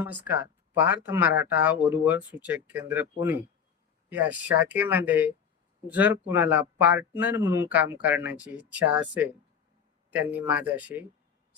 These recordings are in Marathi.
नमस्कार. पार्थ मराठा वधूवर सूचक केंद्र पुणे या शाखेमध्ये जर कुणाला पार्टनर म्हणून काम करण्याची इच्छा असेल, त्यांनी माझ्याशी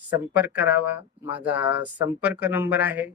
संपर्क करावा. माझा संपर्क नंबर आहे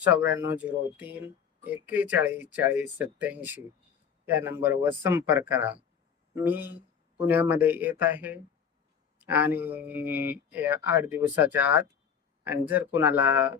9403 41 40 87. या नंबरवर संपर्क करा. मी पुण्यामध्ये येत आहे आणि 8 दिवसाच्या आत. आणि जर कुणाला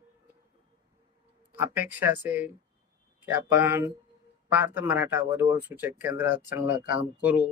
अपेक्षा असेल की आपण पार्थ मराठा वधूवर सूचक केंद्रात चांगलं काम करू,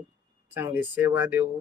चांगली सेवा देऊ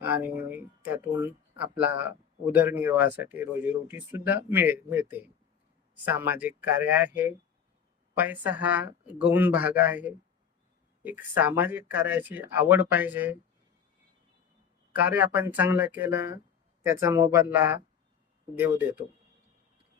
आणि त्यातून आपला उदरनिर्वाहासाठी रोजीरोटी सुद्धा मिळते. सामाजिक कार्य आहे. पैसा हा गौण भाग आहे. एक सामाजिक कार्याची आवड पाहिजे. कार्य आपण चांगलं केलं, त्याचा मोबदला देव देतो.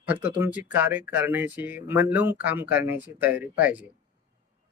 फक्त तुमची कार्य करण्याची, मन लावून काम करण्याची तयारी पाहिजे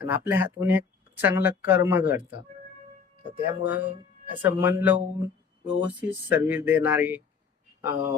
आणि आपल्या हातून एक चांगलं कर्म घडतं. तर त्यामुळं असं मन लावून व्यवस्थित सर्व्हिस देणारी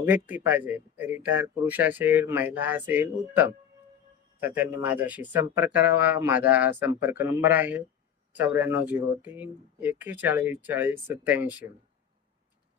व्यक्ती पाहिजे. रिटायर पुरुष असेल, महिला असेल, उत्तम. तर त्यांनी माझ्याशी संपर्क करावा. माझा संपर्क नंबर आहे 9403 41 40 87.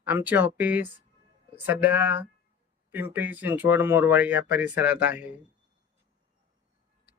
आमचे ऑफिस सध्या पिंपरी चिंचवड मोरवाडी या परिसरात आहे.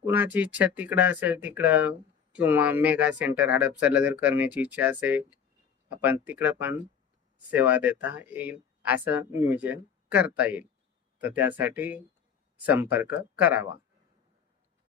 कुणाची इच्छा तिकडं असेल तिकडं किंवा मेगा सेंटर हडपसरला जर करण्याची इच्छा असेल, आपण तिकडं पण सेवा देता येईल, असं नियोजन करता येईल. तर त्यासाठी संपर्क करावा.